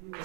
Someone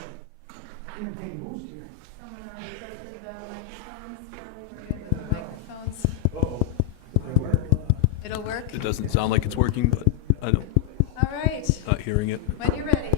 already tested the microphones, Charlie, we're gonna do the microphones. It'll work? It doesn't sound like it's working, but I don't, All right, not hearing it. when you're ready.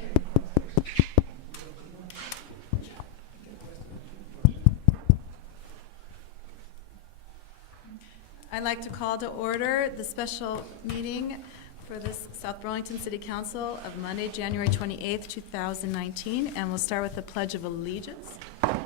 I'd like to call to order the special meeting for this South Burlington City Council of Monday, January 28th, 2019, and we'll start with the Pledge of Allegiance. And I'll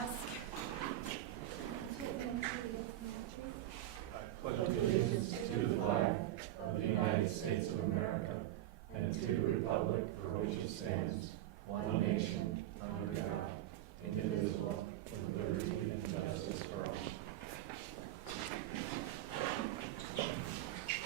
ask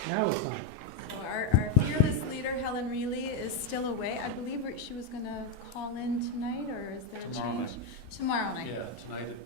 Now it's on. So our fearless leader, Helen Reilly, is still away. I believe she was going to call in tonight, or is there a Tomorrow change? night. Tomorrow night. Yeah, tonight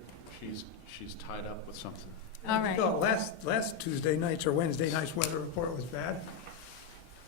she's tied up with something. All right. No, last Tuesday nights or Wednesday nights weather report was bad.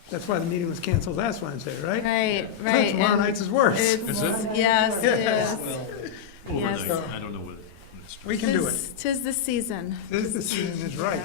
That's why the meeting was canceled last Wednesday, right? Right. Tomorrow and night's is worse. Is it? Yes, it Yes. is. Overnight, Yes. I don't know what it's. We can do it. Tis the season. This the season is right.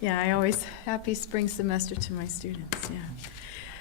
Yeah, I always, happy spring semester to my students, yeah.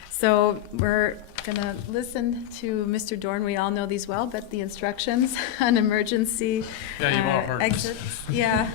So we're going to listen to Mr. Dorn. We all know these well, but the instructions on emergency Yeah, you've all heard this. exits. Yeah,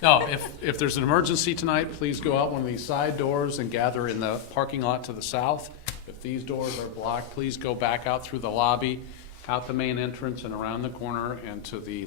No, if there's an emergency tonight, please go out one of these side doors and gather in the parking lot to the south. If these doors are blocked, please go back out through the lobby, out the main entrance and around the corner and to the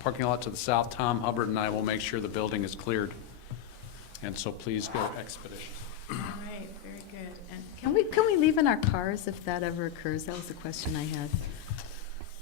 parking lot to the south. Tom Hubbard and I will make sure the building is cleared. And so please go expeditious. all right, very good. And can we leave in our cars if that ever occurs? That was the question I had.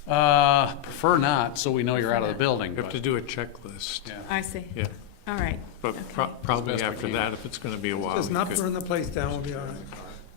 Prefer not, so we know you're out of the building. You have to but- do a checklist. Yeah. I see. Yeah, All right, but Okay. probably As best we after can. that, if it's gonna be a while. Just we not could- burn the place down, we'll be all right.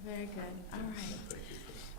very good. All right.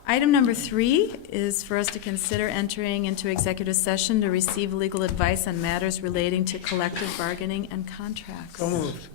Item number 3 is for us to consider entering into executive session to receive legal advice on matters relating to collective bargaining and contracts. So moved.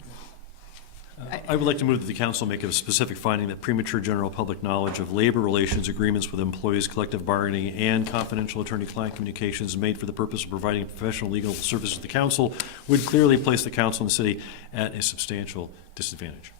I would like to move that the council make a specific finding that premature general public knowledge of labor relations agreements with employees, collective bargaining, and confidential attorney-client communications made for the purpose of providing professional legal services to the council would clearly place the council and the city at a substantial disadvantage.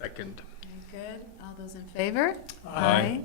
Second. Very good. All those in favor? Aye. I think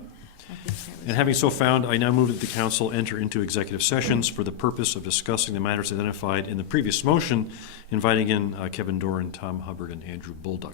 that was- And having so found, I now move that the council enter into executive sessions for the purpose of discussing the matters identified in the previous motion, inviting in Kevin Doran, Tom Hubbard, and Andrew Bolduc.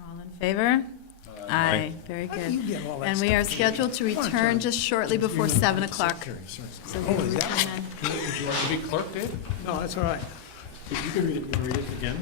All in favor? Aye. Very How do you good. get all that And we stuff? are scheduled to return just shortly before 7 o'clock. So we Oh, will is that- return then. Would you like to be clerk, Dave? No, that's all right. You can read it again?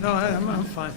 No, I'm fine.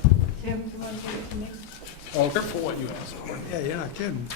Oh, careful what you ask for. Yeah, you're not kidding.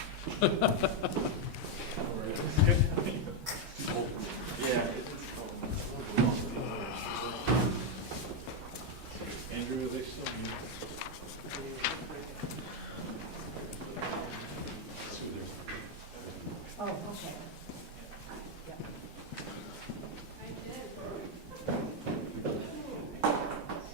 Andrew, are they still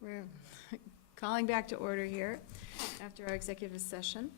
We're calling back to order here after our executive session.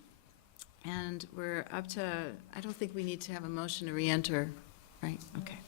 And we're up to, I don't think we need to have a motion to re-enter, right? Okay.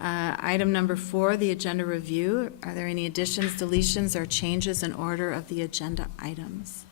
Item number 4, the agenda review. Are there any additions, deletions, or changes in order of the agenda items?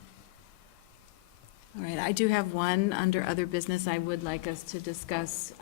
All right, I do have one under other business I would like us to discuss,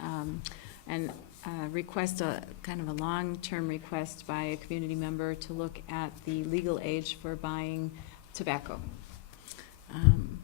and request a kind of a long-term request by a community member to look at the legal age for buying tobacco.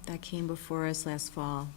That came before us last fall.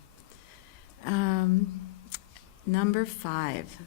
Number 5,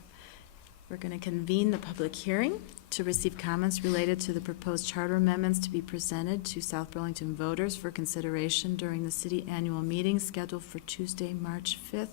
we're going to convene the public hearing to receive comments related to the proposed charter amendments to be presented to South Burlington voters for consideration during the city annual meeting scheduled for Tuesday, March 5th,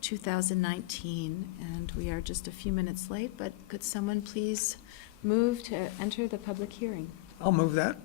2019. And we are just a few minutes late, but could someone please move to enter the public hearing? I'll move that.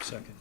Second.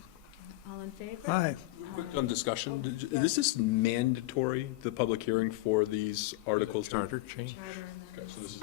All in favor? Aye. Quick on discussion, is this mandatory, the public hearing for these articles? Charter change? Charter Okay, amendments. so this is,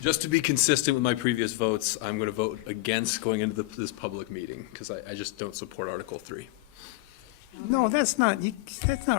just to be consistent with my previous votes, I'm going to vote against going into this public meeting, because I just don't support Article 3. No, that's not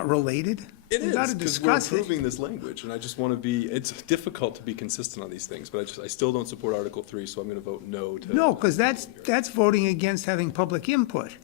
related. It You is, gotta because we're discuss it. approving this language, and I just want to be, it's difficult to be consistent on these things, but I still don't support Article 3, so I'm going to vote no to. No, because that's voting against having public input.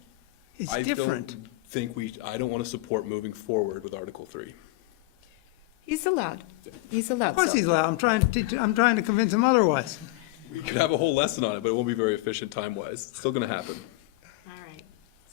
It's different. I don't want to support moving forward with Article 3. He's allowed. He's allowed. Of course So- he's allowed. I'm trying to convince him otherwise. We could have a whole lesson on it, but it won't be very efficient time-wise. It's still going to happen. All right.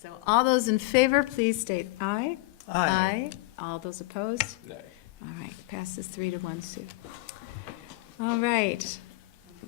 So all those in favor, please state aye. Aye. All those opposed? Nay. All right, passes 3-1, Sue. All right.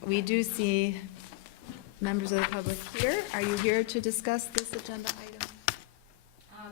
We do see members of the public here. Are you here to discuss this agenda item?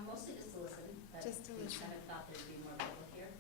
Mostly just to listen, but Just to we listen. kind of thought there'd be more public here.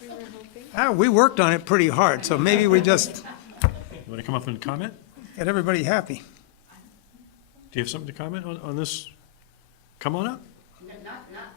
We were hoping. We worked on it pretty hard, so maybe we just You want to come up and comment? get everybody happy. Do you have something to comment on this? Come on up. No,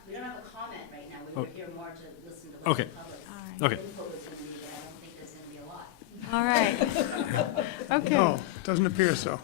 we don't have a comment right now. We Oh. were here more to listen to what Okay. the public's Okay. input was gonna be, but I don't think there's gonna be a lot. All right. Okay. No, doesn't appear so.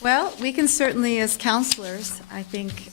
Well, we can certainly, as counselors, I think,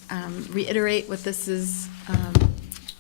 reiterate what this is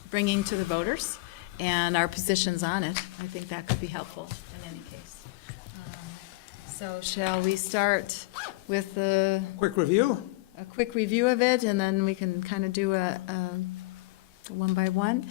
bringing to the voters and our positions on it. I think that could be helpful in any case. So shall we start with a Quick review? quick review of it, and then we can kind of do a one by one?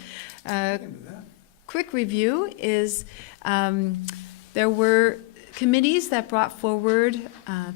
Quick review is, there were committees that brought forward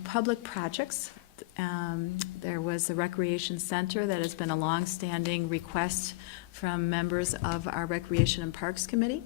public projects. There was a recreation center that has been a longstanding request from members of our Recreation and Parks Committee.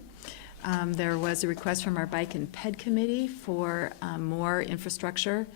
There was a request from our Bike and Ped Committee for more infrastructure.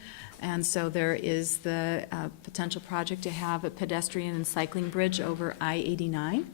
And so there is the potential project to have a pedestrian and cycling bridge over I-89.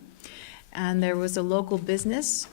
And there was a local business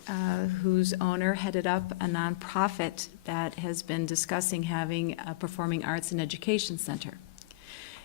whose owner headed up a nonprofit that has been discussing having a performing arts and education center.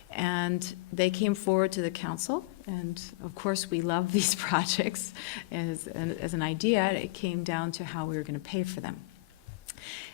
And they came forward to the council, and of course, we love these projects as an idea. It came down to how we were going to pay for them.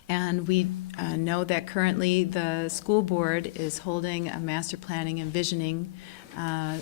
And we know that currently the school board is holding a master planning and visioning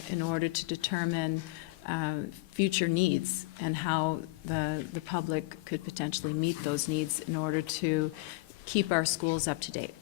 in order to determine future needs and how the public could potentially meet those needs in order to keep our schools up to date.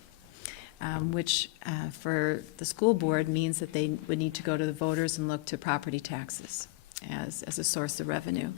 Which for the school board means that they would need to go to the voters and look to property taxes as a source of revenue.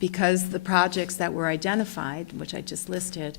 Because the projects that were identified, which I just listed,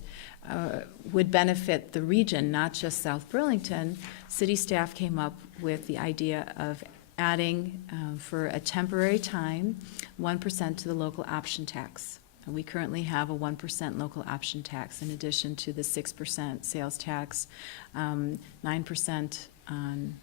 would benefit the region, not just South Burlington, city staff came up with the idea of adding, for a temporary time, 1% to the local option tax. And we currently have a 1% local option tax in addition to the 6% sales tax, 9% on,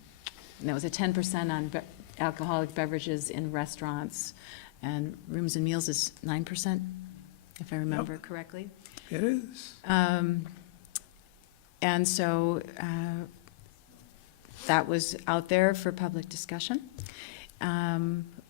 that was a 10% on alcoholic beverages in restaurants, and rooms and meals is 9%, if I remember correctly. It is. And so that was out there for public discussion.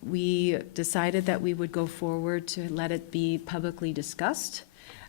We decided that we would go forward to let it be publicly discussed.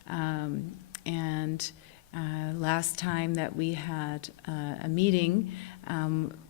And last time that we had a meeting,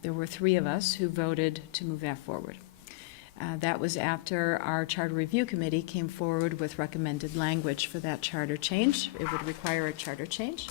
there were 3 of us who voted to move that forward. That was after our Charter Review Committee came forward with recommended language for that charter change. It would require a charter change.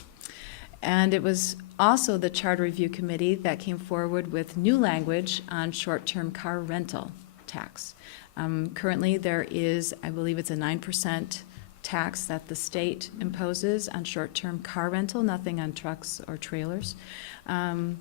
And it was also the Charter Review Committee that came forward with new language on short-term car rental tax. Currently, there is, I believe it's a 9% tax that the state imposes on short-term car rental, nothing on trucks or trailers. And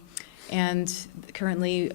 currently,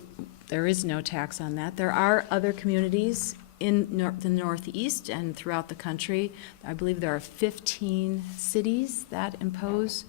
there is no tax on that. There are other communities in the Northeast and throughout the country. I believe there are 15 cities that impose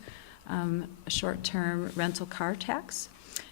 a short-term rental car tax.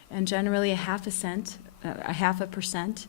And generally, a half a percent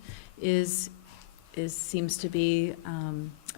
seems to be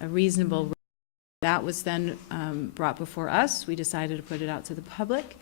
a reasonable rate. That was then brought before us. We decided to put it out to the public.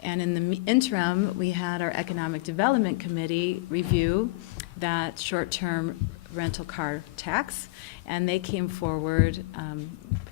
And in the interim, we had our Economic Development Committee review that short-term rental car tax, and they came forward,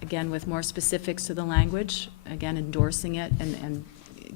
again, with more specifics to the language, again, endorsing it and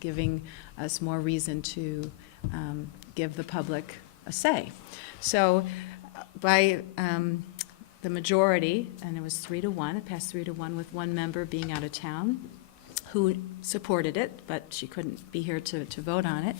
giving us more reason to give the public a say. So by the majority, and it was 3-1, it passed 3-1 with one member being out of town, who supported it, but she couldn't be here to vote on it.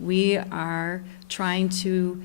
We are trying to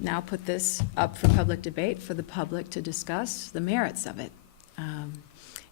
now put this up for public debate for the public to discuss the merits of it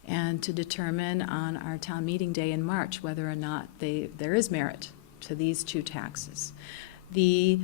and to determine on our town meeting day in March whether or not there is merit to these 2 taxes. The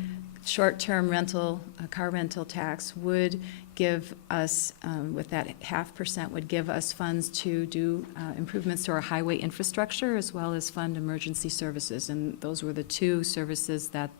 short-term rental, car rental tax would give us, with that 0.5%, would give us funds to do improvements to our highway infrastructure as well as fund emergency services. And those were the 2 services that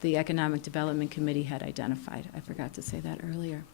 the Economic Development Committee had identified. I forgot to say that earlier.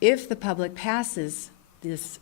If the public passes these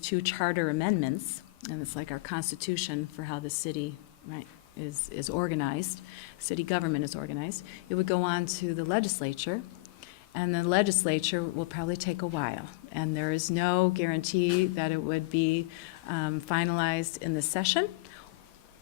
two charter amendments, and it's like our constitution for how the city, right, is organized, city government is organized. It would go on to the legislature, and the legislature will probably take a while. And there is no guarantee that it would be finalized in the session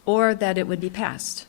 or that it would be passed,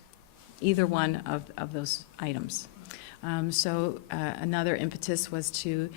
either one of those items. So another impetus was to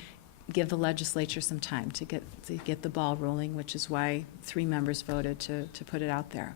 give the legislature some time to get the ball rolling, which is why 3 members voted to put it out there.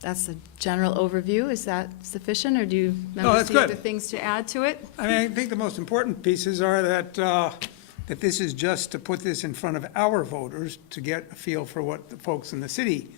That's a general overview. Is that sufficient, or do you members that's see good. other things to add to it? I mean, I think the most important pieces are that, that this is just to put this in front of our voters to get a feel for what the folks in the city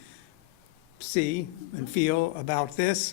see and feel about this,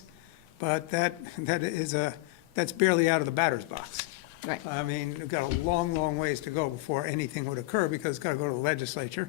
but that's barely out of the batter's box. Right. I mean, we've got a long, long ways to go before anything would occur, because it's got to go to the legislature,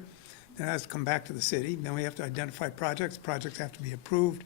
then it has to come back to the city, then we have to identify projects have to be approved.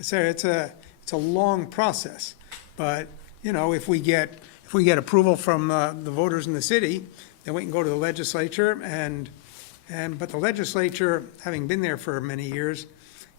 So it's a long process, but, you know, if we get approval from the voters in the city, then we can go to the legislature, but the legislature, having been there for many years,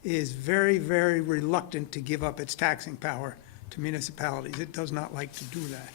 is very, very reluctant to give up its taxing power to municipalities. It does not like to do that.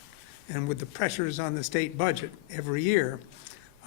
And with the pressures on the state budget every year,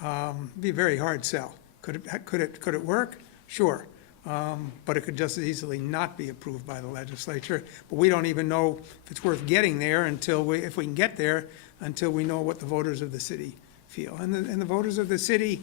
it'd be a very hard sell. Could it work? Sure. But it could just as easily not be approved by the legislature. But we don't even know if it's worth getting there if we can get there, until we know what the voters of the city feel. And the voters of the city,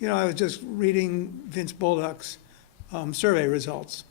you know, I was just reading Vince Bolduc's survey results.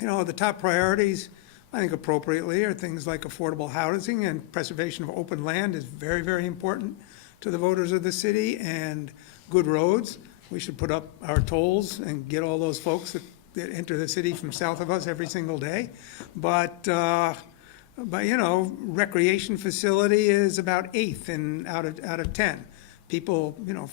You know, the top priorities, I think appropriately, are things like affordable housing and preservation of open land is very, very important to the voters of the city, and good roads. We should put up our tolls and get all those folks that enter the city from south of us every single day. But you know, recreation facility is about 8th out of 10. People, you know,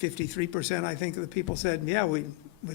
53%, I think, of the people said, yeah, we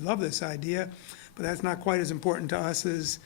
love this idea, but that's not quite as important to us as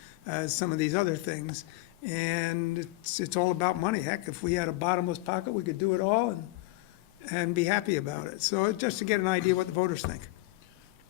some of these other things. And it's all about money. Heck, if we had a bottomless pocket, we could do it all and be happy about it. So just to get an idea what the voters think,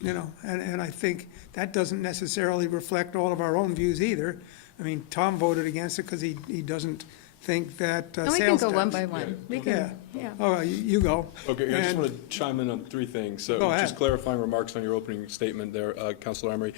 you know, and I think that doesn't necessarily reflect all of our own views either. I mean, Tom voted against it because he doesn't think that And we can sales go one tax. by one. We Yeah. can, yeah. Oh, you go. Okay, I just And- want to chime in on 3 things. So Go ahead. just clarifying remarks on your opening statement there, Councilor Emery.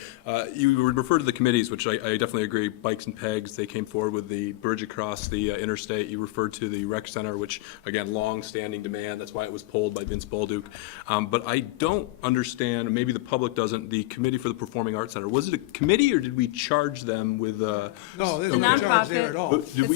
You referred to the committees, which I definitely agree. Bikes and Pegs, they came forward with the bridge across the interstate. You referred to the rec center, which, again, long-standing demand. That's why it was pulled by Vince Bolduc. But I don't understand, maybe the public doesn't, the Committee for the Performing Arts Center. Was it a committee, or did we charge them with? No, there's The no charge there nonprofit. at all. But It's a did we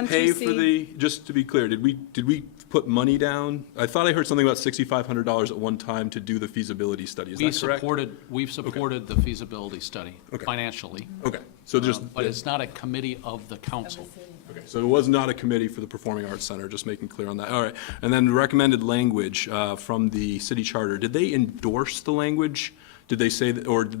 pay for 501c3. just to be clear, did we put money down? I thought I heard something about $6,500 at one time to do the feasibility study. Is that correct? We've supported the feasibility study Okay. financially, Okay, so just, but it's not a committee of the council. okay, so it was not a committee for the Performing Arts Center, just making clear on that. All right, and then recommended language from the city charter. Did they endorse the language? Did they say, or did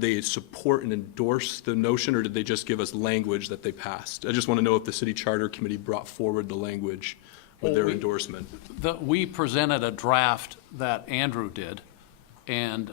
they support and endorse the notion, or did they just give us language that they passed? I just want to know if the city charter committee brought forward the language with their endorsement. We presented a draft that Andrew did, and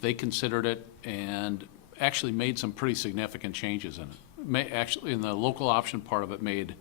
they considered it and actually made some pretty significant changes in it. Actually, in the local option part of it, made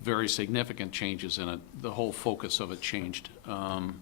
very significant changes in it. The whole focus of it changed. On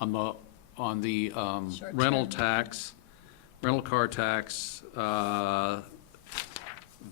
the rental car tax,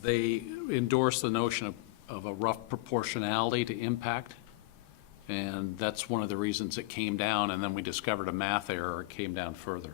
they endorsed the notion of a rough proportionality to impact. And that's one of the reasons it came down, and then we discovered a math error, it came down further.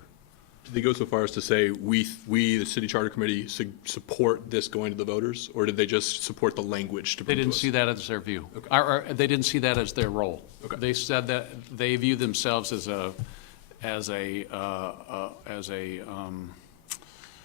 Did they go so far as to say, we, the city charter committee, support this going to the voters? Or did they just support the language to They bring to didn't us? see that as their view. Okay. Or they didn't see that as their role. Okay. They said that they view themselves as a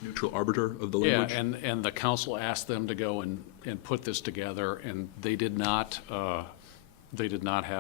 Neutral arbiter of the yeah, language? and the council asked them to go and put this together, and they did not have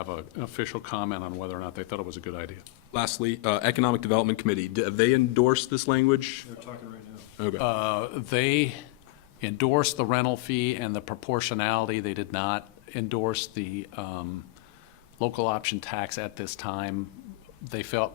an official comment on whether or not they thought it was a good idea. Lastly, Economic Development Committee, have they endorsed this language? They're talking right now. Okay. They endorsed the rental fee and the proportionality. They did not endorse the local option tax at this time. they felt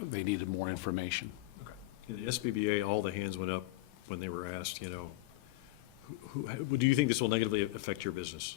they needed more information. In the SBBA, all the hands went up when they were asked, you know, do you think this will negatively affect your business?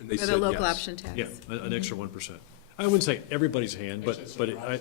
And they For the said local yes. option tax. Yeah, an extra 1%. I wouldn't say everybody's hand, but I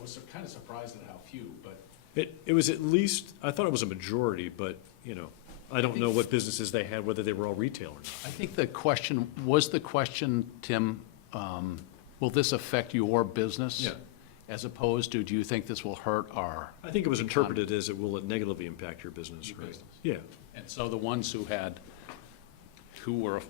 was kind of surprised at how few, but. it was at least, I thought it was a majority, but, you know, I don't know what businesses they had, whether they were all retail or not. I think the question, was the question, Tim, will this affect your business? Yeah. As opposed to, do you think this will hurt our? I think it was interpreted as it will negatively impact your business, Your right? business. Yeah, And so the ones who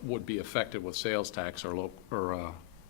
would be affected with sales tax or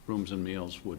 rooms and meals would,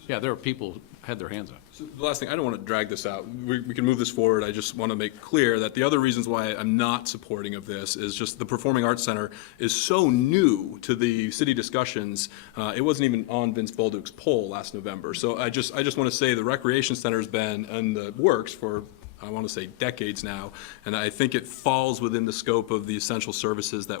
yeah, there are people who had their hands up. So the last thing, I don't want to drag this out. We can move this forward. I just want to make clear that the other reasons why I'm not supporting of this is just the Performing Arts Center is so new to the city discussions. It wasn't even on Vince Bolduc's poll last November. So I just want to say the Recreation Center's been in the works for, I want to say, decades now, and I think it falls within the scope of the essential services that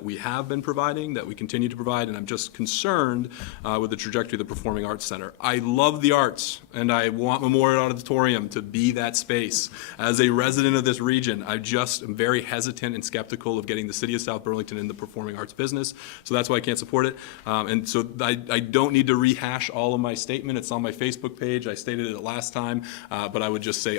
we have been providing, that we continue to provide, and I'm just concerned with the trajectory of the Performing Arts Center. I love the arts, and I want Memorial Auditorium to be that space. As a resident of this region, I just am very hesitant and skeptical of getting the city of South Burlington in the performing arts business, so that's why I can't support it. And so I don't need to rehash all of my statement. It's on my Facebook page. I stated it last time, but I would just say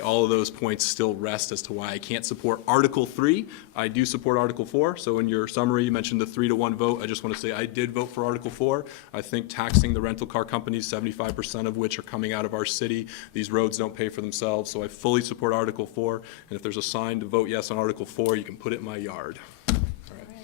all of those points still rest as to why I can't support Article 3. I do support Article 4. So in your summary, you mentioned the 3-to-1 vote. I just want to say I did vote for Article 4. I think taxing the rental car companies, 75% of which are coming out of our city, these roads don't pay for themselves. So I fully support Article 4. And if there's a sign to vote yes on Article 4, you can put it in my yard.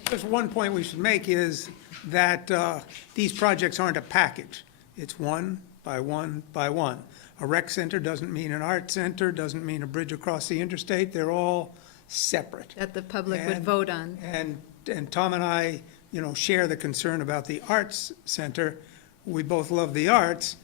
Just one point we should make is that these projects aren't a package. It's one by one by one. A rec center doesn't mean an art center, doesn't mean a bridge across the interstate. They're all separate. That the public would And- vote on. And Tom and I, you know, share the concern about the arts center. We both love the arts,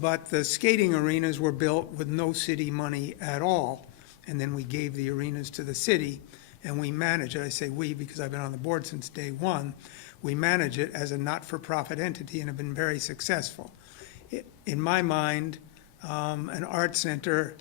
but the skating arenas were built with no city money at all. And then we gave the arenas to the city, and we manage it. I say we because I've been on the board since day one. We manage it as a not-for-profit entity and have been very successful. In my mind, an art center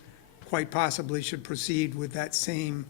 quite possibly should proceed with that same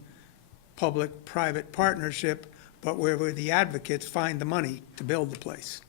public-private partnership, but where the advocates find the money to build the place.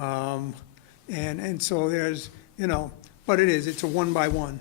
And so there's, you know, but it's a one by one,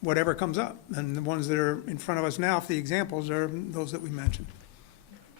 whatever comes up. And the ones that are in front of us now, if the examples are those that we mentioned.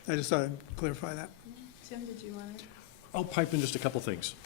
I just thought I'd clarify that. Tim, did you want to? I'll pipe in just a couple things.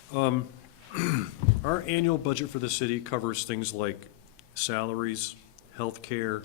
Our annual budget for the city covers things like salaries, healthcare,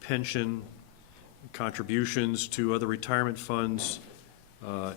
pension, contributions to other retirement funds,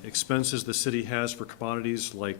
expenses the city has for commodities like,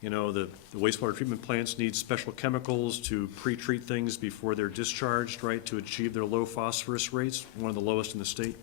you know, the wastewater treatment plants need special chemicals to pre-treat things before they're discharged, right, to achieve their low phosphorus rates, one of the lowest in the state.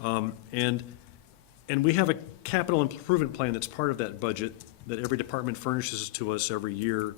And we have a capital improvement plan that's part of that budget that every department furnishes to us every year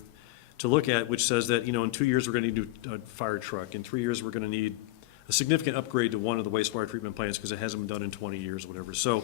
to look at, which says that, you know, in 2 years, we're gonna need a fire truck. In 3 years, we're gonna need a significant upgrade to one of the wastewater treatment plants because it hasn't been done in 20 years, or whatever. So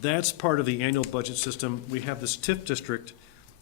that's part of the annual budget system. We have this TIF district,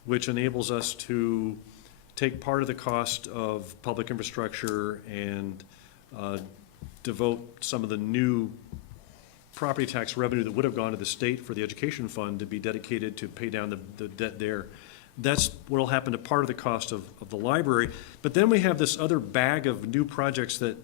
which enables us to take part of the cost of public infrastructure and devote some of the new property tax revenue that would have gone to the state for the education fund to be dedicated to pay down the debt there. That's what'll happen to part of the cost of the library. But then we have this other bag of new projects that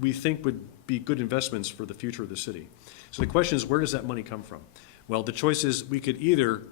we think would be good investments for the future of the city. So the question is, where does that money come from? Well, the choice is we could either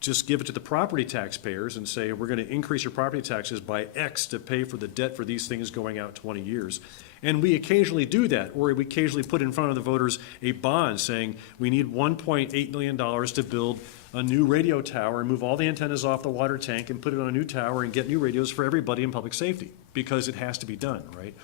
just give it to the property taxpayers and say, we're gonna increase your property taxes by X to pay for the debt for these things going out 20 years. And we occasionally do that, or we occasionally put in front of the voters a bond saying, we need $1.8 million to build a new radio tower and move all the antennas off the water tank and put it on a new tower and get new radios for everybody in public safety, because it has to be done, right?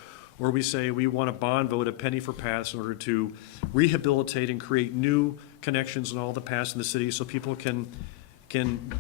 Or we say we want a bond vote, a penny for paths, in order to rehabilitate and create new connections in all the paths in the city so people can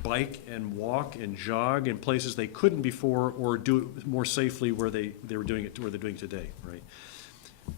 bike and walk and jog in places they couldn't before, or do it more safely where they were doing it to where they're doing it today, right?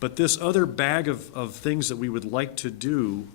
But this other bag of things that we would like to do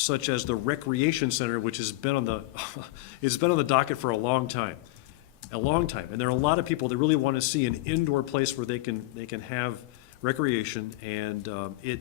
such as the recreation center, which has been on the, it's been on the docket for a long time. And there are a lot of people that really want to see an indoor place where they can have recreation, and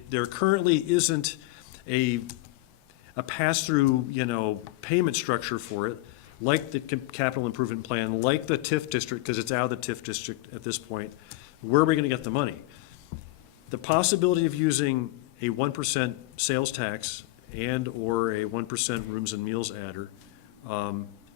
there currently isn't a pass-through, payment structure for it, like the capital improvement plan, like the TIF district, because it's out of the TIF district at this point. Where are we going to get the money? The possibility of using a 1% sales tax and/or a 1% rooms and meals adder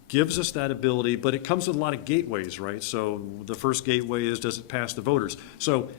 gives us that ability, but it comes with a lot of gateways, right? So the first gateway is, does it pass the voters? So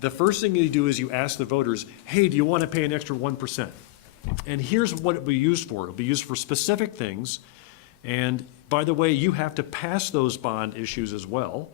the first thing you do is you ask the voters, hey, do you want to pay an extra 1%? And here's what it'll be used for. It'll be used for specific things. And by the way, you have to pass those bond issues as well.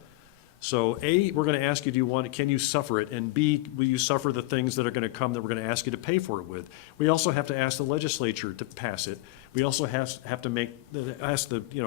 So A, we're going to ask you, can you suffer it? And B, will you suffer the things that are going to come that we're going to ask you to pay for it with? We also have to ask the legislature to pass it. We also have to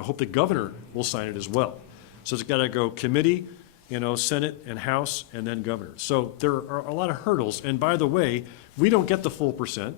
hope the governor will sign it as well. So it's got to go committee, Senate and House, and then governor. So there are a lot of hurdles. And by the way, we don't get the full percent.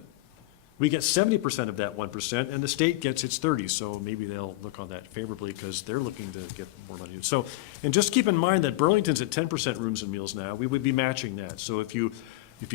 We get 70% of that 1%, and the state gets its 30, so maybe they'll look on that favorably because they're looking to get more money. So, and just keep in mind that Burlington's at 10% rooms and meals now. We would be matching that. So if you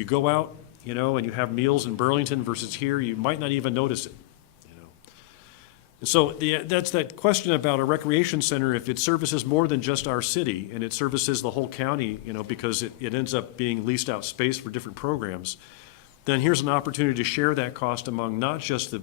go out, and you have meals in Burlington versus here, you might not even notice it, And so that's that question about a recreation center, if it services more than just our city, and it services the whole county, because it ends up being leased out space for different programs, then here's an opportunity to share that cost among not just the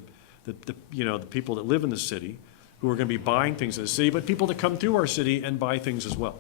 people that live in the city, who are going to be buying things in the city, but people that come through our city and buy things as well.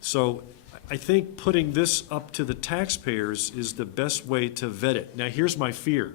So I think putting this up to the taxpayers is the best way to vet it. Now, here's my fear.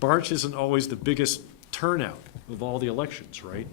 March isn't always the biggest turnout of all the elections, right?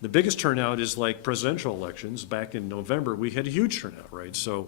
The biggest turnout is like presidential elections. Back in November, we had a huge turnout, right? So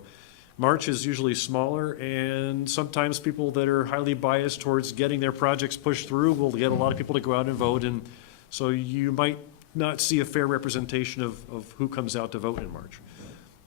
March is usually smaller, and sometimes people that are highly biased towards getting their projects pushed through will get a lot of people to go out and vote, and so you might not see a fair representation of who comes out to vote in March.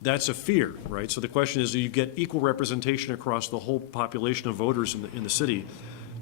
That's a fear, right? So the question is, do you get equal representation across the whole population of voters in the city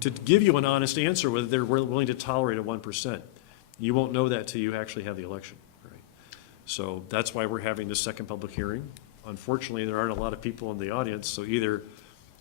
to give you an honest answer whether they're willing to tolerate a 1%? You won't know that till you actually have the election, right? So that's why we're having this second public hearing. Unfortunately, there aren't a lot of people in the audience, so either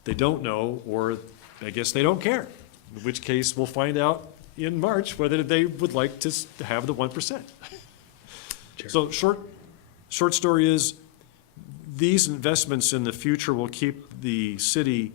they don't know or I guess they don't care, in which case we'll find out in March whether they would like to have the 1%. So short story is, these investments in the future will keep the city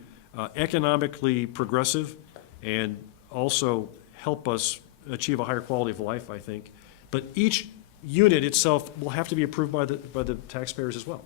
economically progressive and also help us achieve a higher quality of life, I think. But each unit itself will have to be approved by the taxpayers as well.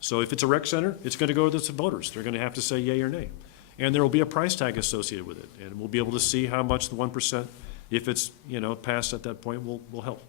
So if it's a rec center, it's going to go to the voters. They're going to have to say yay or nay. And there will be a price tag associated with it. And we'll be able to see how much the 1%, if it's, passed at that point, will help.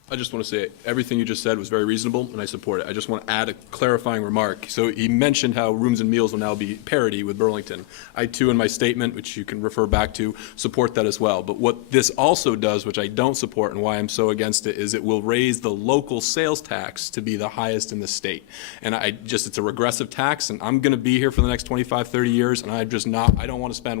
I just want to say, everything you just said was very reasonable, and I support it. I just want to add a clarifying remark. So he mentioned how rooms and meals will now be parity with Burlington. I, too, in my statement, which you can refer back to, support that as well. But what this also does, which I don't support and why I'm so against it, is it will raise the local sales tax to be the highest in the state. And it's a regressive tax, and I'm going to be here for the next 25, 30 years, and I don't want to spend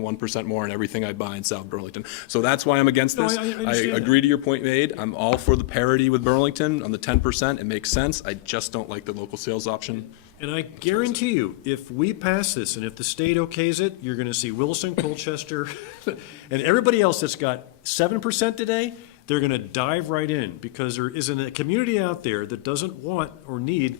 1% more on everything I buy in South Burlington. So that's why I'm against this. I I understand agree to your point made. I'm all for the parity with Burlington on the 10%. It makes sense. I just don't like the local sales option. And I guarantee you, if we pass this and if the state okays it, you're going to see Wilson, Colchester, and everybody else that's got 7% today, they're going to dive right in, because there isn't a community out there that doesn't want or need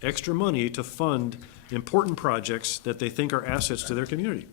extra money to fund important projects that they think are assets to their community,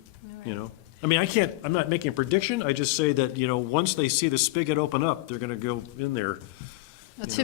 I mean, I'm not making a prediction. I just say that, once they see the spigot open up, they're going to go in there. To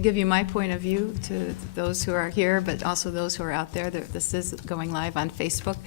give you my point of view to those who are here, but also those who are out there, this is going live on Facebook,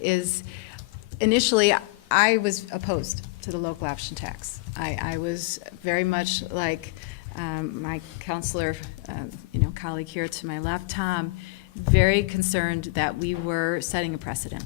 is initially I was opposed to the local option tax. I was very much like my counselor, colleague here to my left, Tom, very concerned that we were setting a precedent.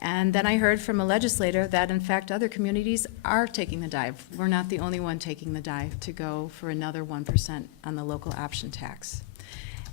And then I heard from a legislator that, in fact, other communities are taking the dive. We're not the only one taking the dive to go for another 1% on the local option tax.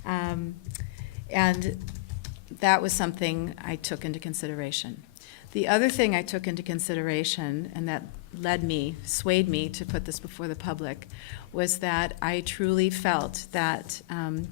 And that was something I took into consideration. The other thing I took into consideration, and that swayed me to put this before the public, was that I truly felt that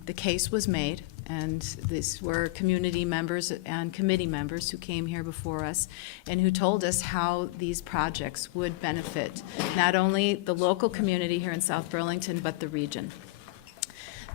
the case was made, and these were community members and committee members who came here before us and who told us how these projects would benefit not only the local community here in South Burlington, but the region.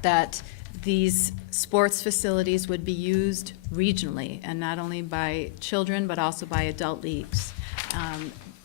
That these sports facilities would be used regionally, and not only by children, but also by adult leagues.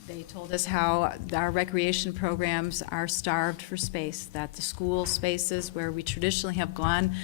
They told us how our recreation programs are starved for space, that the school spaces where we traditionally have gone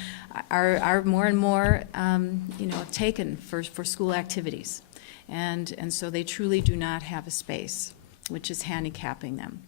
are more and more, taken for school activities. And so they truly do not have a space, which is handicapping them.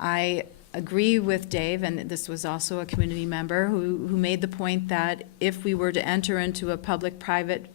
I agree with Dave, and this was also a community member who made the point that if we were to enter into a public-private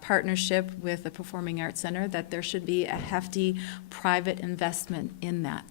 partnership with the Performing Arts Center, that there should be a hefty private investment in that.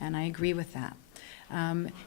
And I agree with that.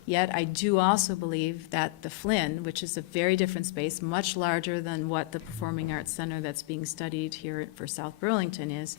Yet I do also believe that the Flynn, which is a very different space, much larger than what the Performing Arts Center that's being studied here for South Burlington is,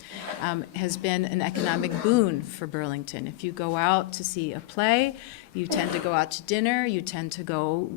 has been an economic boon for Burlington. If you go out to see a play, you tend to go out to dinner, you tend to go,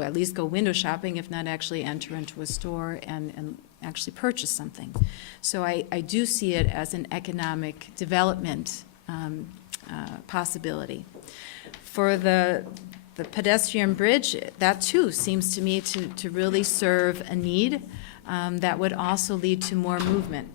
at least go window shopping, if not actually enter into a store and actually purchase something. So I do see it as an economic development possibility. For the pedestrian bridge, that too seems to me to really serve a need that would also lead to more movement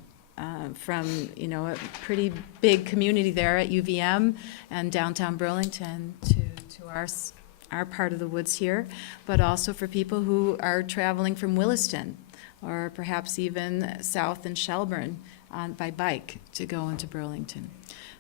from, a pretty big community there at UVM and downtown Burlington to our part of the woods here, but also for people who are traveling from Williston or perhaps even south in Shelburne by bike to go into Burlington.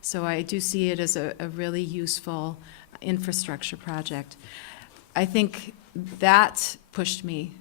So I do see it as a really useful infrastructure project. I think that pushed me,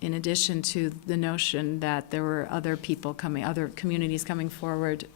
in addition to the notion that there were other communities coming forward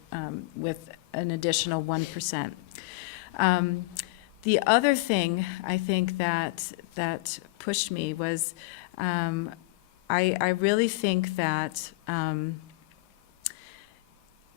with an additional 1%. The other thing I think that pushed me was I really think that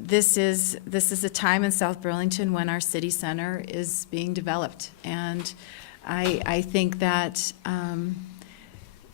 this is a time in South Burlington when our city center is being developed, and I think that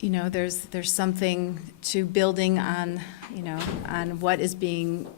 there's something to building on on what is being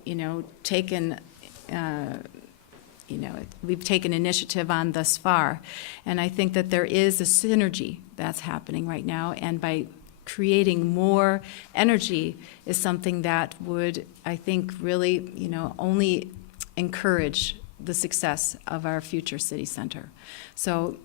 taken. We've taken initiative on thus far, and I think that there is a synergy that's happening right now, and by creating more energy is something that would, I think, really, only encourage the success of our future city center. So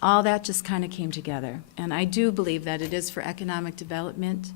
all that just kind of came together. And I do believe that it is for economic development,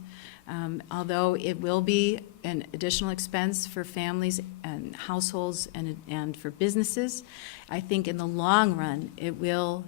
although it will be an additional expense for families and households and for businesses. I think in the long run, it will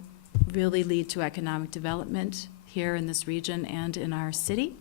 really lead to economic development here in this region and in our city.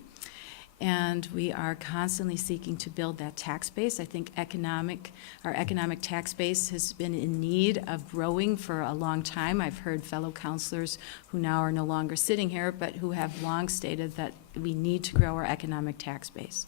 And we are constantly seeking to build that tax base. I think our economic tax base has been in need of growing for a long time. I've heard fellow councilors who now are no longer sitting here, but who have long stated that we need to grow our economic tax base.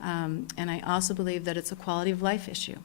And I also believe that it's a quality of life issue.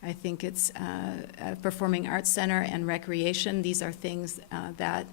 I think it's a Performing Arts Center and recreation. These are things that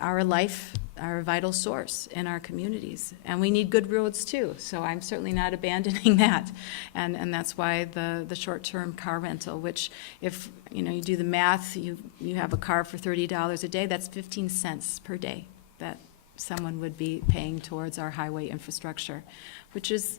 are a vital source in our communities. And we need good roads too, so I'm certainly not abandoning that. And that's why the short-term car rental, which if you do the math, you have a car for $30 a day, that's 15 cents per day that someone would be paying towards our highway infrastructure, which is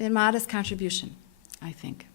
a modest contribution, I think.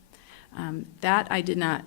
That I did not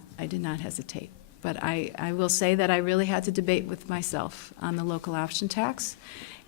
hesitate. But I will say that I really had to debate with myself on the local option tax.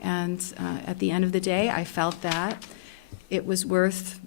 And at the end of the day, I felt that it was worth,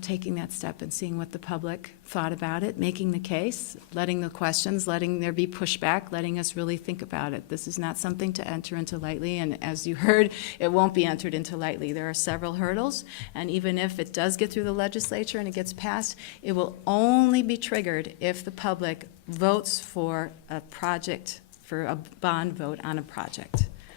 taking that step and seeing what the public thought about it, making the case, letting the questions, letting there be pushback, letting us really think about it. This is not something to enter into lightly, and as you heard, it won't be entered into lightly. There are several hurdles, and even if it does get through the legislature and it gets passed, it will only be triggered if the public votes for a project, for a bond vote on a project.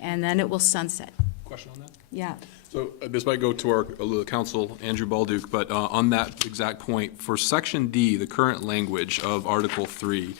And then it will sunset. Question on that? Yeah. So this might go to our counsel, Andrew Balduke, but on that exact point, for Section D, the current language of Article 3,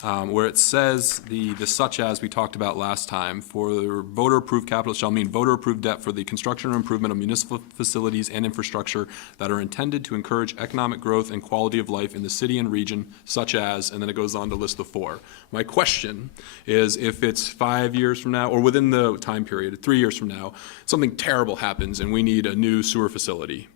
where it says the such as we talked about last time, for voter-approved capital shall mean voter-approved debt for the construction or improvement of municipal facilities and infrastructure that are intended to encourage economic growth and quality of life in the city and region, such as, and then it goes on to list the four. My question is, if it's 5 years from now, or within the time period, 3 years from now, something terrible happens and we need a new sewer facility,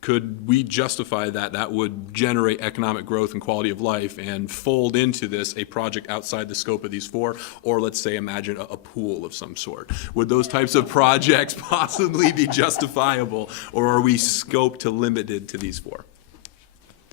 could we justify that that would generate economic growth and quality of life and fold into this a project outside the scope of these four? Or let's say, imagine a pool of some sort. Would those types of projects possibly be justifiable, or are we scoped to limited to these four?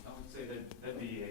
I would say that'd be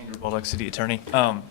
Andrew Bullock, City Attorney.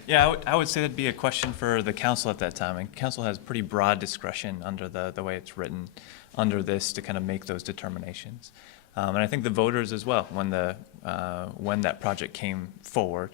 Yeah, I would say that'd be a question for the council at that time. And council has pretty broad discretion under the way it's written under this to kind of make those determinations. And I think the voters as well, when that project came forward,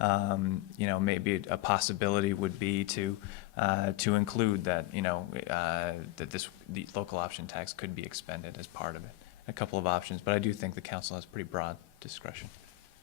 maybe a possibility would be to include that, that the local option tax could be expended as part of it. A couple of options, but I do think the council has pretty broad discretion.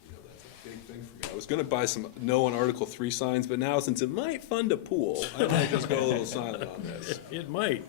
That's a big thing for me. I was gonna buy some no on Article 3 signs, but now since it might fund a pool, I might just go a little silent on this. It might.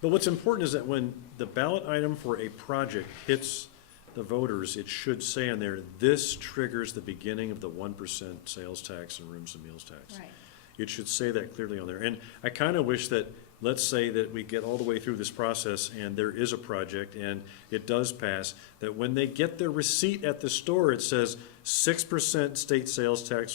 But what's important is that when the ballot item for a project hits the voters, it should say on there, this triggers the beginning of the 1% sales tax and rooms and meals tax. Right. It should say that clearly on there. And I kind of wish that, let's say that we get all the way through this process and there is a project and it does pass, that when they get their receipt at the store, it says 6% state sales tax,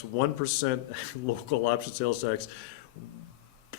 1% local option sales tax,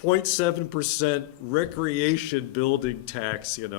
0.7% recreation building tax, and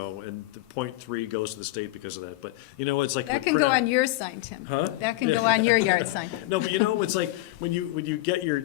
the 0.3 goes to the state because of that. But, it's like. That can go on your sign, Tim. Huh? That can go on your yard sign. No, but it's like, when you get your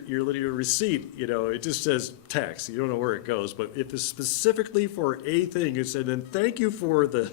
receipt, it just says tax. You don't know where it goes. But if it's specifically for a thing, it said, and thank you for the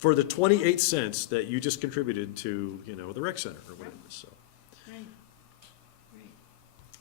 28 cents that you just contributed to, the rec center or whatever, so. Right.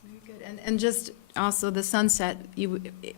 Very good. And just also the sunset,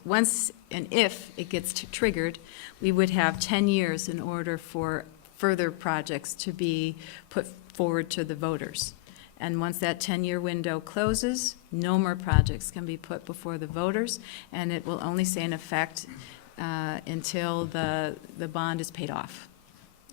once and if it gets triggered, we would have 10 years in order for further projects to be put forward to the voters. And once that 10-year window closes, no more projects can be put before the voters, and it will only stay in effect until the bond is paid off.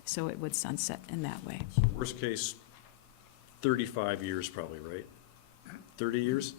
So it would sunset in that way. Worst case, 35 years probably, right? 30 years?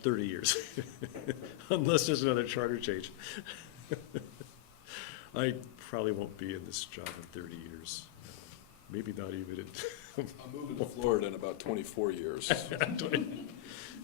30 years. Unless there's another charter change. I probably won't be in this job in 30 years. Maybe not even I'm moving to Florida in about 24 years.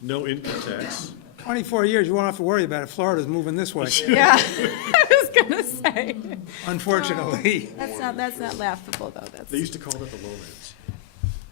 no income tax. 24 years, you won't have to worry about it. Florida's moving this way, Yeah, I was gonna say. unfortunately. That's not laughable, though. They That's, used to call it the lowlands.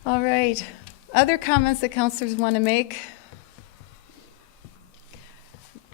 all right. Other comments that counselors want to make?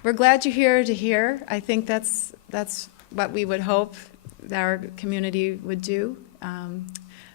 We're glad you're here to hear. I think that's what we would hope that our community would do.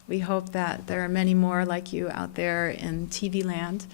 We hope that there are many more like you out there in TV land.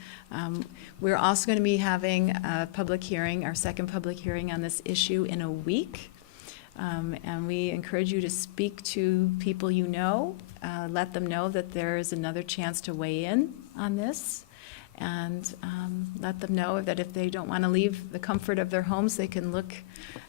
We're also going to be having a public hearing, our second public hearing on this issue in a week. And we encourage you to speak to people you know, let them know that there is another chance to weigh in on this. And let them know that if they don't want to leave the comfort of their homes, they can look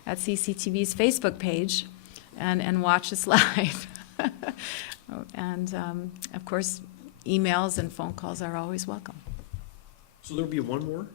at CCTV's Facebook page and watch us live. And, of course, emails and phone calls are always welcome. So there'll be one more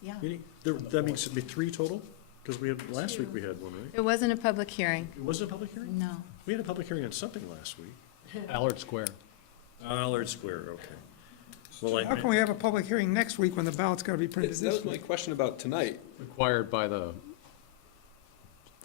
Yeah. meeting? That means it'll be 3 total? Because last week we had one, right? It wasn't a public hearing, It wasn't a public hearing? no. We had a public hearing on something last week. Allard Square. Allard Square, okay. Well, How can we have a public hearing next week when the ballot's got to be printed That this was my week? question about tonight. Required by the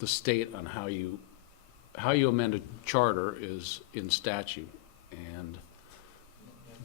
state on how you amend a charter is in statute, and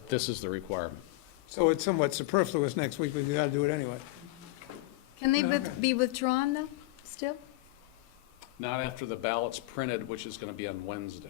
this is the requirement. So it's somewhat superfluous next week, but we got to do it anyway. Can they be withdrawn, though, still? Not after the ballot's printed, which is going to be on Wednesday.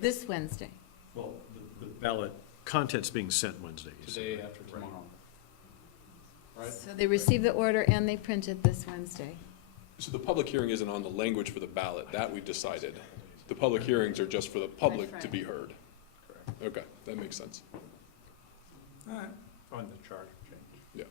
This Wednesday? well, the ballot content's being sent Wednesday. you said, Today right? after tomorrow. Right? So they receive the order and they print it this Wednesday. So the public hearing isn't on the language for the ballot, that we've decided. The public hearings are just for the public to be heard. Okay, that makes sense. All right. On the charter change. Yeah.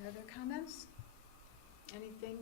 Any other comments? Anything?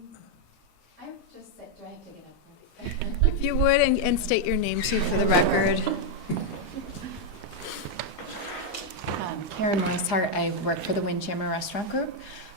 I'm just, do I have to get up? If you would, and state your name too for the record. Karen Weishart, I work for the Windjammer Restaurant Group.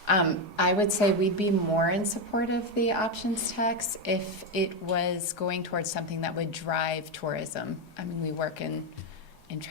I would say we'd be more in support of the options tax if it was going towards something that would drive tourism. I mean, we work in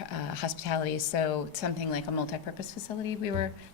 hospitality, so something like a multi-purpose facility.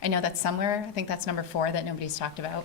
I know that's somewhere, I think that's number 4 that nobody's talked about.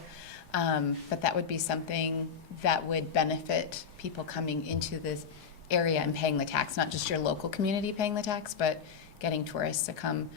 But that would be something that would benefit people coming into this area and paying the tax, not just your local community paying the tax, but getting tourists to come.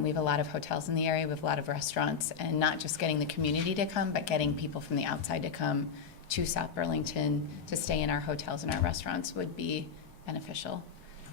We have a lot of hotels in the area, we have a lot of restaurants, and not just getting the community to come, but getting people from the outside to come to South Burlington to stay in our hotels and our restaurants would be beneficial.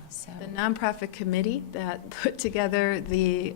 So, The nonprofit committee that put together the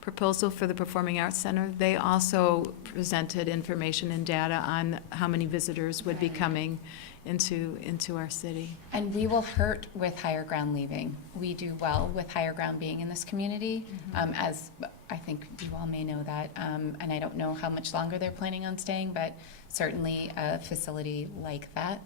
proposal for the Performing Arts Center, they also presented information and data on how many visitors would be coming into our city. and we will hurt with higher ground leaving. We do well with higher ground being in this community, as I think you all may know that. And I don't know how much longer they're planning on staying, but certainly a facility like that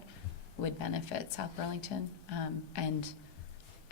would benefit South Burlington. And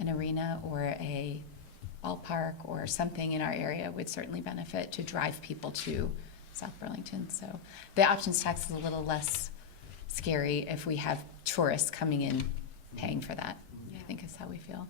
an arena or a ballpark or something in our area would certainly benefit to drive people to South Burlington. So the options tax is a little less scary if we have tourists coming in paying for that, I think is how we feel.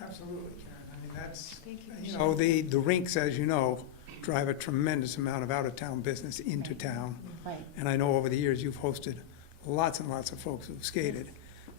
Absolutely, Karen. I mean, that's, Thank you, you know, the rinks, as you know, drive a tremendous amount of out-of-town business into town. Right. And I know over the years, you've hosted lots and lots of folks who've skated.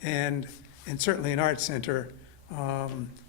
And certainly an arts center,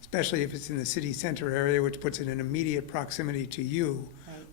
especially if it's in the city center area, which puts it in immediate proximity to you,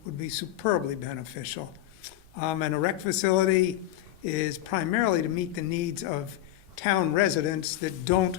would be superbly beneficial. And a rec facility is primarily to meet the needs of town residents that don't,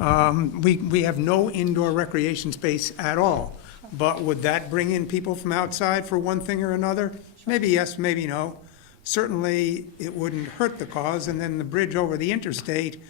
we have no indoor recreation space at all. But would that bring in people from outside for one thing or another? Maybe yes, maybe no. Certainly, it wouldn't hurt the cause. And then the bridge over the interstate,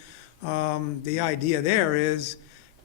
the idea there is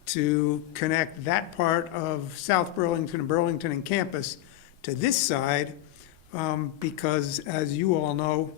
to connect that part of South Burlington, Burlington and campus to this side, because as you all know,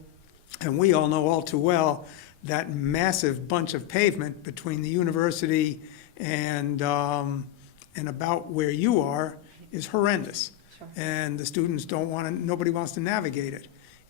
and we all know all too well, that massive bunch of pavement between the university and about where you are is horrendous. Sure. And the students don't want to, nobody wants to navigate it.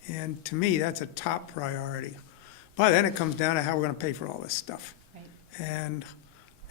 And to me, that's a top priority. But then it comes down to how we're going to pay for all this stuff. Right.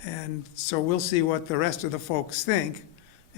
And so we'll see what the rest of the folks think,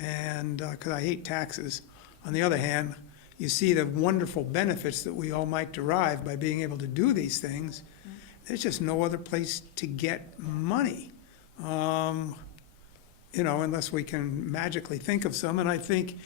and, because I hate taxes. On the other hand, you see the wonderful benefits that we all might derive by being able to do these things. There's just no other place to get money, you know, unless we can magically think of some. And I think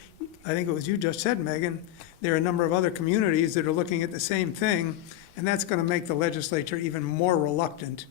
it was you just said, Megan, there are a number of other communities that are looking at the same thing, and that's going to make the legislature even more reluctant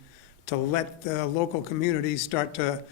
to let the local communities start to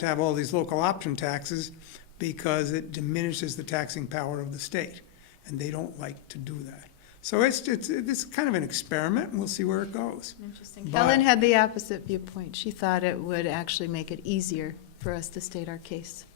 have all these local option taxes, because it diminishes the taxing power of the state, and they don't like to do that. So it's kind of an experiment, and we'll see where it goes. Interesting. But- Helen had the opposite viewpoint. She thought it would actually make it easier for us to state our case.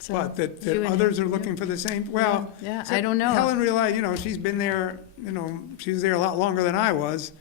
So But you that and- others are looking for the same, well. Yeah, so I don't know. Helen realized, you know, she's been there, you know, she was there a lot longer than I was,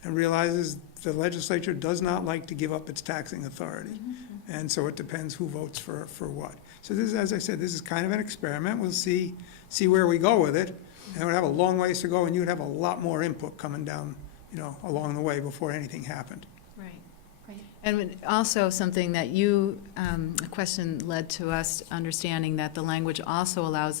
and realizes the legislature does not like to give up its taxing authority. Mm-hmm. And so it depends who votes for what. So this is, as I said, this is kind of an experiment. We'll see where we go with it. And it would have a long ways to go, and you'd have a lot more input coming down, you know, along the way before anything happened. Right. Right. And also something that you, a question led to us understanding that the language also allows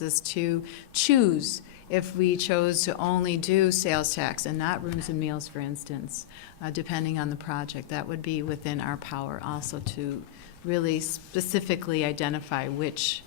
us to choose if we chose to only do sales tax and not rooms and meals, for instance, depending on the project. That would be within our power also to really specifically identify which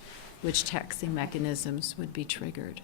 taxing mechanisms would be triggered.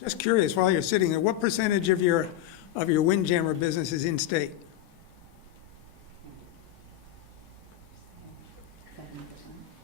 Just curious, while you're sitting there, what percentage of your Windjammer business is in-state?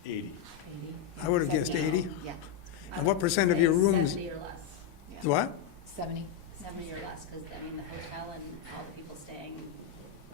80. I would have guessed 80. Yeah, And what percent of your rooms, 70 or less. what? 70. 70 or less, because, I mean, the hotel and all the people staying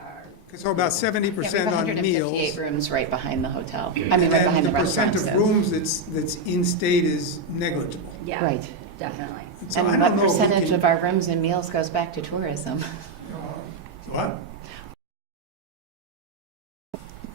are, So about Yeah, we 70% have on 158 meals. rooms right behind the hotel. I mean, right behind the And the percent restaurant. of so- rooms that's in-state is negligible. yeah. Right. Definitely. So I And don't what know if we percentage can- of our rooms and meals goes back to tourism? What?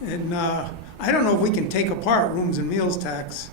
And I don't know if we can take apart rooms and meals tax.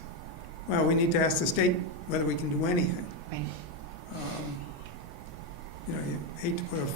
Well, we need to ask the state whether we can do anything. Right. You know, you hate to put a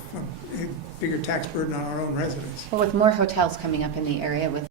bigger tax burden on our own residents. Well, with more hotels coming up in the area with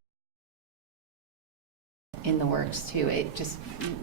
in the works too, it just,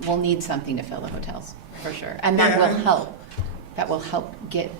we'll need something to fill the hotels, for sure. And that Yeah, will and- help. That will help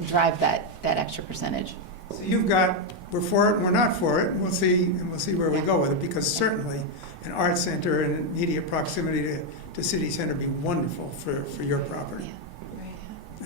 drive that extra percentage. So you've got, we're for it and we're not for it, and we'll see where we go with it, because certainly an art center in immediate proximity to city center would be wonderful for your property. Yeah, right.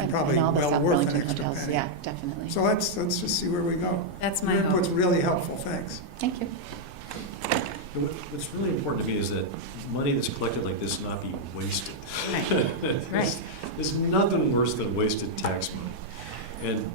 And probably all the well South worth an Burlington extra hotels. penny. Yeah, definitely. So let's just see where we go. That's my Your hope. input's really helpful, thanks. Thank you. What's really important to me is that money that's collected like this not be wasted. Right. There's nothing worse than wasted tax money.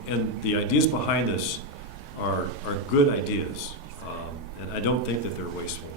And the ideas behind this are good ideas, and I don't think that they're wasteful.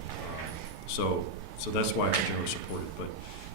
So that's why I generally support it. But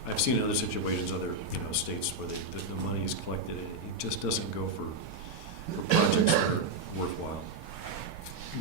I've seen in other situations, other states where the money is collected, it just doesn't go for projects that are worthwhile.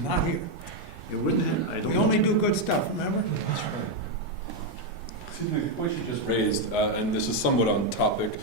Not here. It wouldn't have, I don't. We only do good stuff, remember? Excuse me, the point you just raised, and this is somewhat on topic.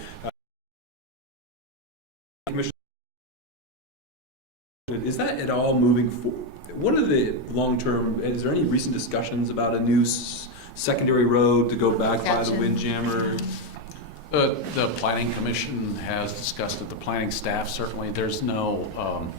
Commission, is that at all moving forward? What are the long-term, is there any recent discussions about a new secondary road to go back by the Gotcha. Windjammer? The planning commission has discussed it, the planning staff, certainly, there's no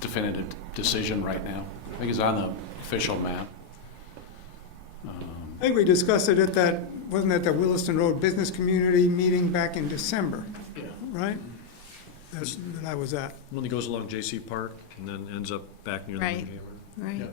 definitive decision right now. I think it's on the official map. I think we discussed it at wasn't that the Williston Road Business Community meeting back in December, right? That I was at. One that goes along J.C. Park and then ends up back near the Right. Windjammer. Right.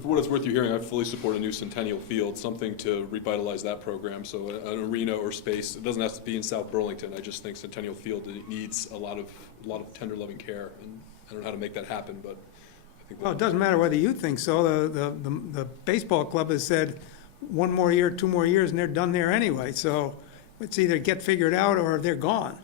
For what it's worth you hearing, I fully support a new Centennial Field, something to revitalize that program. So an arena or space, it doesn't have to be in South Burlington. I just think Centennial Field needs a lot of tender loving care, and I don't know how to make that happen, but I think Well, it that, doesn't matter whether you think so. The baseball club has said 1 more year, 2 more years, and they're done there anyway. So it's either get figured out or they're gone.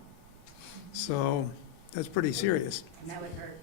So that's pretty serious. And that would hurt.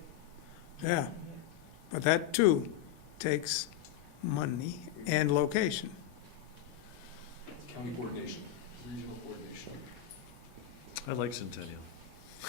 Yeah. But that too takes money and location. county coordination, regional coordination. I like Centennial.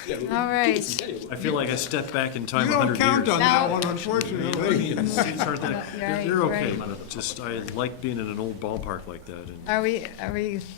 Yeah, All right. Centennial. I feel like I stepped back in time You 100 don't count years. on that No. one, unfortunately. Seats aren't that, Right, you're okay. right. Just, I like being in an old ballpark like that. And Are we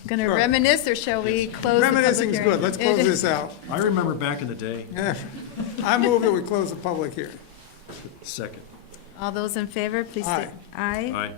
going to Sure. reminisce, or shall we close the public hearing? Reminiscing's good. Let's close this out. I remember back in the day, I move that we close the public hearing. second. All those in favor, please say aye. Aye.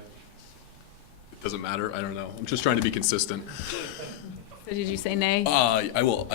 It doesn't matter, I don't know. I'm just trying to be consistent. So did you say nay? I will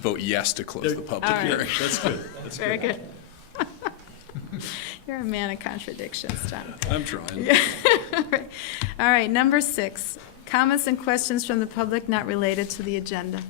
vote yes to close the public All right. hearing. That's good. That's Very good. good. You're a man of contradictions, John. I'm trying. All right, number 6, comments and questions from the public not related to the agenda.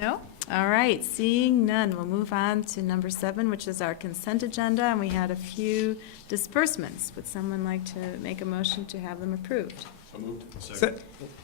No? All right, seeing none, we'll move on to number 7, which is our consent agenda, and we had a few disbursements. Would someone like to make a motion to have them approved? So moved. Second.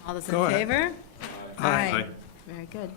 All those Go in ahead. favor? Aye. Very good.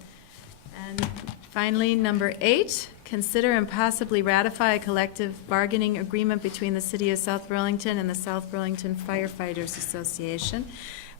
And finally, number 8, consider and possibly ratify a collective bargaining agreement between the City of South Burlington and the South Burlington Firefighters Association.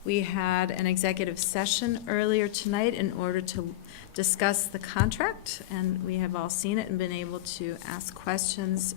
We had an executive session earlier tonight in order to discuss the contract, and we have all seen it and been able to ask questions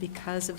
because of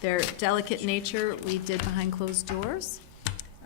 their delicate nature. We did behind closed doors.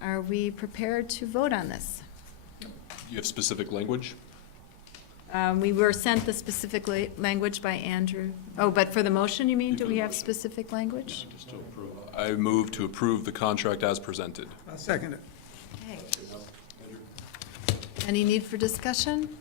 Are we prepared to vote on this? You have specific language? We were sent the specific language by Andrew. Oh, but for the motion, you mean, do we have specific language? Just to approve. I move to approve the contract as presented. I'll second it. Okay. Any need for discussion?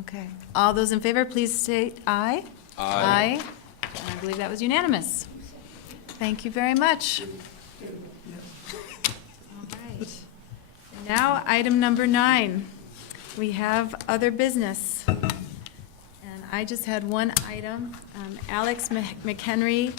Okay. All those in favor, please state aye. Aye. And I believe that was unanimous. Thank you very much. All right. Now, item number 9. we have other business. And I just had one item. Alex McHenry,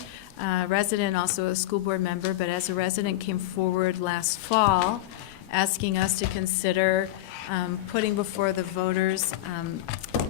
resident, also a school board member, but as a resident came forward last fall asking us to consider putting before the voters a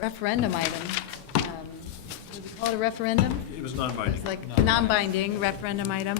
referendum item. Would we call it a referendum? It was non-binding. It's like a non-binding referendum item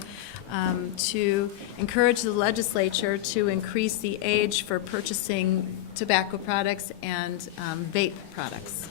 to encourage the legislature to increase the age for purchasing tobacco products and vape products.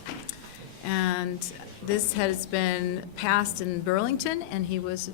And this has been passed in Burlington, and he was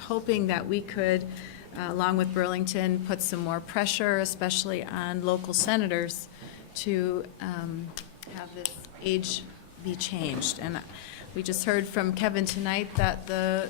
hoping that we could, along with Burlington, put some more pressure, especially on local senators, to have this age be changed. And we just heard from Kevin tonight that the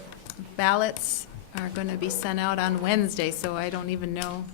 ballots are going to be sent out on Wednesday, so I don't even know.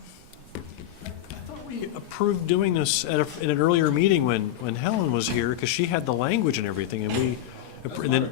We approved doing this in an earlier meeting when Helen was here, because she had the language and everything, and we, and then,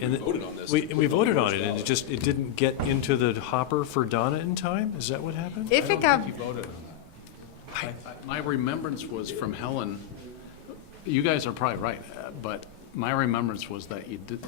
and voted on this. we voted on it, and it didn't get into the hopper for Donna in time? Is that what happened? If it got, You voted on it. My remembrance was from Helen, you guys are probably right, but my remembrance was that you did,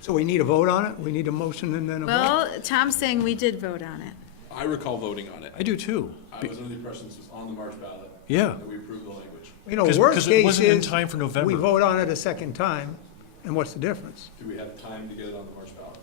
So we need a vote on it? We need a motion and then a vote? well, Tom's saying we did vote on it. I recall voting on it. I do too. I was under the impression this was on the March ballot. Yeah. And we approved the language. You know, 'Cause- worst 'cause it case wasn't in is, time for November. we vote on it a second time, and what's the difference? Do we have time to get it on the March ballot?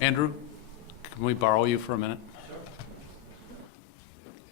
Andrew, can we borrow you for a minute?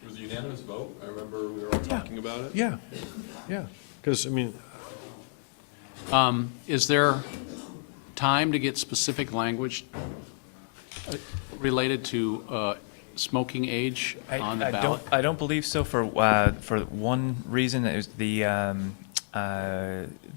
It was a unanimous vote. I remember we were all talking about it. Yeah, yeah, because, I mean, Is there time to get specific language related to smoking age on the ballot? I don't believe so for one reason, is the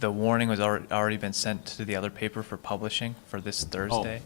warning was already been sent to the other paper for publishing for this Thursday.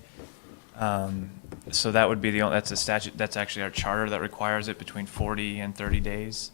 So that would be that's a statute, that's actually our charter that requires it between 40 and 30 days.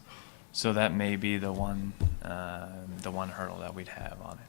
So that may be the one hurdle that we'd have on it.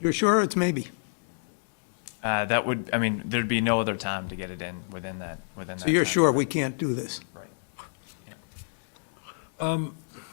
You're sure it's maybe? That would, I mean, there'd be no other time to get it in within that So you're time. sure we can't do this? Right.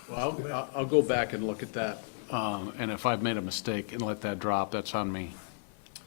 Well, I'll go back and look at that, and if I've made a mistake and let that drop, that's on me.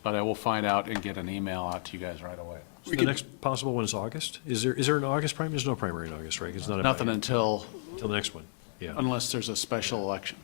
But I will find out and get an email out to you guys right away. so the next possible one is August? Is there an August primary? There's no primary in August, right? It's not Nothing until, until the next one, yeah. unless there's a special election.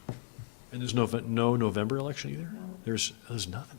And there's no November election either? There's nothing.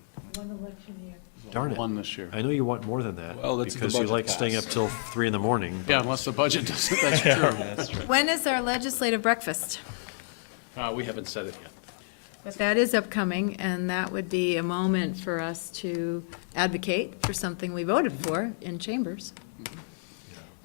Darn it. One this year. I know you want more than that. Well, that's if the because you budget like staying up passed. till 3 in the morning. Yeah, unless the budget doesn't, that's true. That's true. When is our legislative breakfast? We haven't said it yet. But that is upcoming, and that would be a moment for us to advocate for something we voted for in chambers.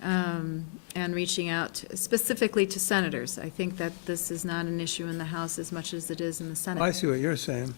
And reaching out specifically to senators. I think that this is not an issue in the House as much as it is in the Senate. I see what you're saying.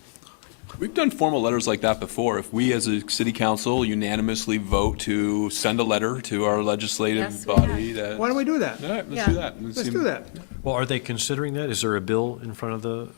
We've done formal letters like that before. If we, as a city council, unanimously vote to send a letter to our legislative Yes, we body that. Why don't we do that? All right, Yeah. let's do that. Let's do that. Well, are they considering that? Is there a bill in front of the?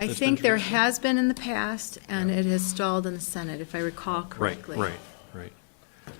I that's think been- there has been in the past, and it has stalled in the Senate, if I recall Right, correctly. right.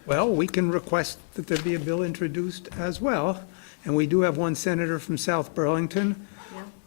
Well, we can request that there be a bill introduced as well, and we do have one senator from South Burlington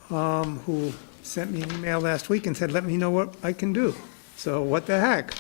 who sent me an email last week and said, let me know what I can do. So what the heck,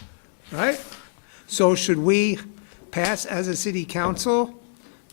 right? So should we pass as a city council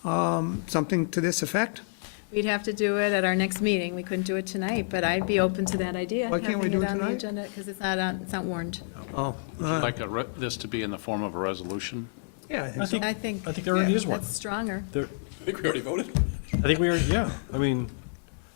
something to this effect? We'd have to do it at our next meeting. We couldn't do it tonight, but I'd be open to that idea. Why can't we do it Having it on tonight? the agenda, because it's not warned. Oh, Would you like this to be in the form of a resolution? yeah, I think so. I think. I think there already is one. That's stronger. There, I think we already voted. I think we are, yeah, I mean,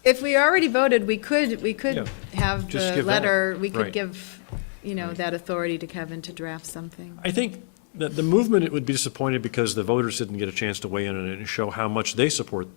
If we already voted, we could Yeah. have Just the give that, letter, we could right. give, that authority to Kevin to draft something. I think that the movement it would be disappointed because the voters didn't get a chance to weigh in on it and show how much they support,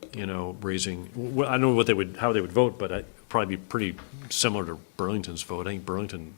raising, well, I don't know how they would vote, but I'd probably be pretty similar to Burlington's vote. I think Burlington,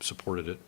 supported it.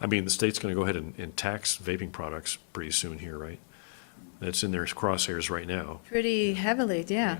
I mean, the state's gonna go ahead and tax vaping products pretty soon here, right? That's in their crosshairs right now, Pretty heavily, yeah.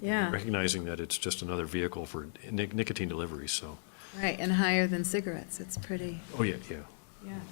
Yeah, recognizing that it's just another vehicle for nicotine delivery, so, right, and higher than cigarettes. It's pretty, oh, yeah, yeah.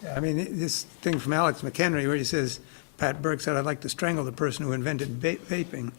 yeah. I mean, this thing from Alex McHenry where he says, Pat Burke said, "I'd like to strangle the person who invented vaping."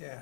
Yeah.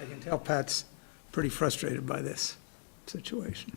I can tell Pat's pretty frustrated by this situation.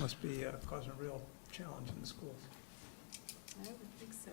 Must be causing a real challenge in the schools. I would think so,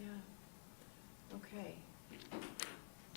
yeah. Okay.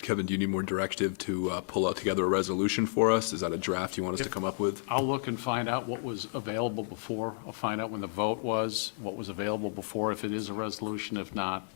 Kevin, do you need more directive to pull out together a resolution for us? Is that a draft you want us to come up with? I'll look and find out what was available before. I'll find out when the vote was, what was available before, if it is a resolution. If not,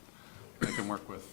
I can work with,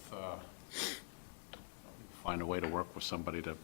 find a way to work with somebody to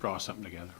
draw something together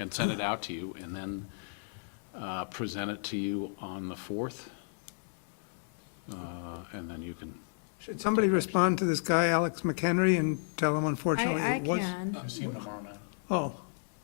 and send it out to you, and then present it to you on the 4th. And then you can. Should somebody respond to this guy, Alex McHenry, and tell him unfortunately I it was? can. I'm seeing them tomorrow night. Oh,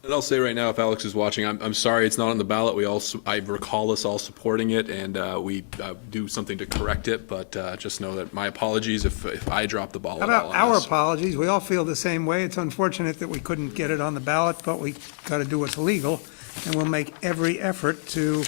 And I'll say right now, if Alex is watching, I'm sorry it's not on the ballot. I recall us all supporting it, and we do something to correct it, but just know that my apologies if I drop the ball how at all about on our this. apologies? We all feel the same way. It's unfortunate that we couldn't get it on the ballot, but we got to do what's legal, and we'll make every effort to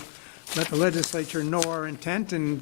let the legislature know our intent and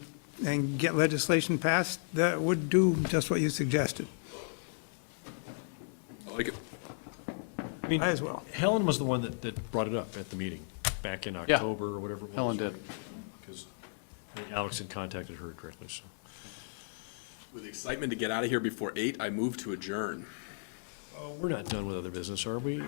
get legislation passed that would do just what you suggested. I like it. I mean, I as well. Helen was the one that brought it up at the meeting back in Yeah. October or whatever it was. Helen did. Because I think Alex had contacted her directly, so. With excitement to get out of here before 8, I move to adjourn. We're not done with other business, are we?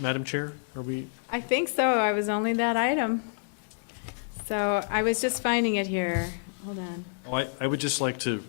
Madam Chair, are we? I think so, I was only that item. So I was just finding it here, hold on. Oh, I would just like to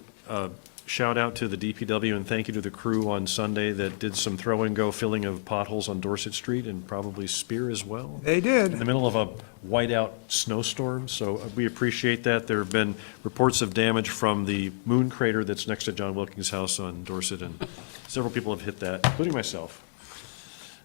shout out to the DPW and thank you to the crew on Sunday that did some throw-and-go filling of potholes on Dorset Street and probably Spear as well. They In did. the middle of a whiteout snowstorm, so we appreciate that. There have been reports of damage from the moon crater that's next to John Wilkins' house on Dorset, and several people have hit that, including myself.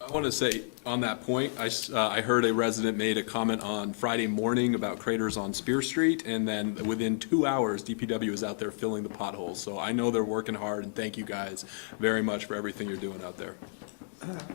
I want to say, on that point, I heard a resident made a comment on Friday morning about craters on Spear Street, and then within 2 hours, DPW is out there filling the potholes. So I know they're working hard, and thank you guys very much for everything you're doing out there.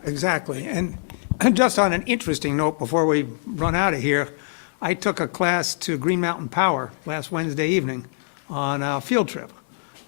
Exactly. And just on an interesting note, before we run out of here, I took a class to Green Mountain Power last Wednesday evening on a field trip.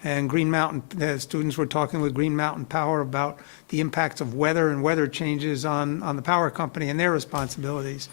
And Green Mountain, the students were talking with Green Mountain Power about the impacts of weather and weather changes on the power company and their responsibilities.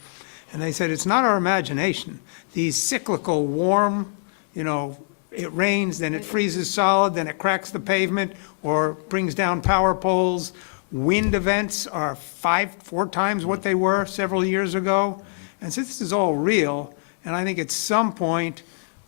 And they said, it's not our imagination. These cyclical warm, it rains, then it freezes solid, then it cracks the pavement or brings down power poles. Wind events are 4 times what they were several years ago. And so this is all real, and I think at some point,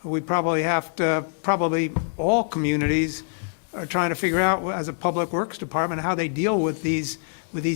we probably have to, all communities are trying to figure out, as a public works department, how they deal with these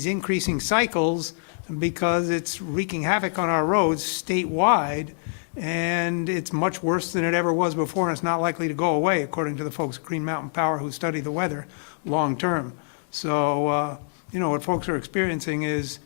increasing cycles, because it's wreaking havoc on our roads statewide, and it's much worse than it ever was before, and it's not likely to go away, according to the folks at Green Mountain Power who study the weather long-term. So, what folks are experiencing is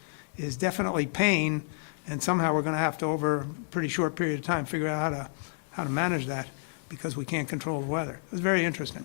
definitely pain, and somehow we're gonna have to, over a pretty short period of time, figure out how to manage that, because we can't control the weather. It was very interesting.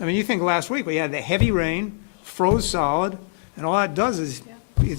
I mean, you think last week we had the heavy rain, froze solid, and all that does is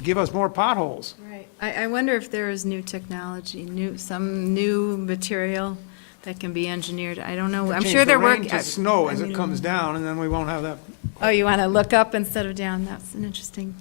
give us more potholes. Right. I wonder if there is new technology, some new material that can be engineered. I don't know. I'm Change sure the they're rain working. to snow as it comes down, and then we won't have that. Oh, you want to look up instead of down? That's an interesting.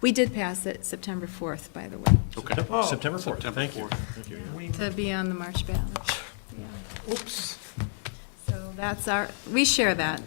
We did pass it September 4th, by the way, Okay. September 4th, September thank you. 4th. Thank you. to be on the March ballot. Yeah. Oops. So that's we share that.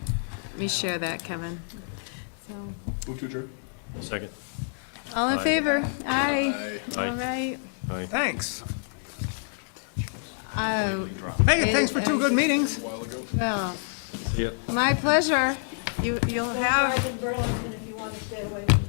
We share that, Kevin. So, Move to adjourn. Second. all in Aye. favor? Aye. Aye. All right. Aye. Thanks. Oh, Megan, thanks for 2 good meetings. well, Yeah. my pleasure. You'll have. in Burlington if you want to stay away from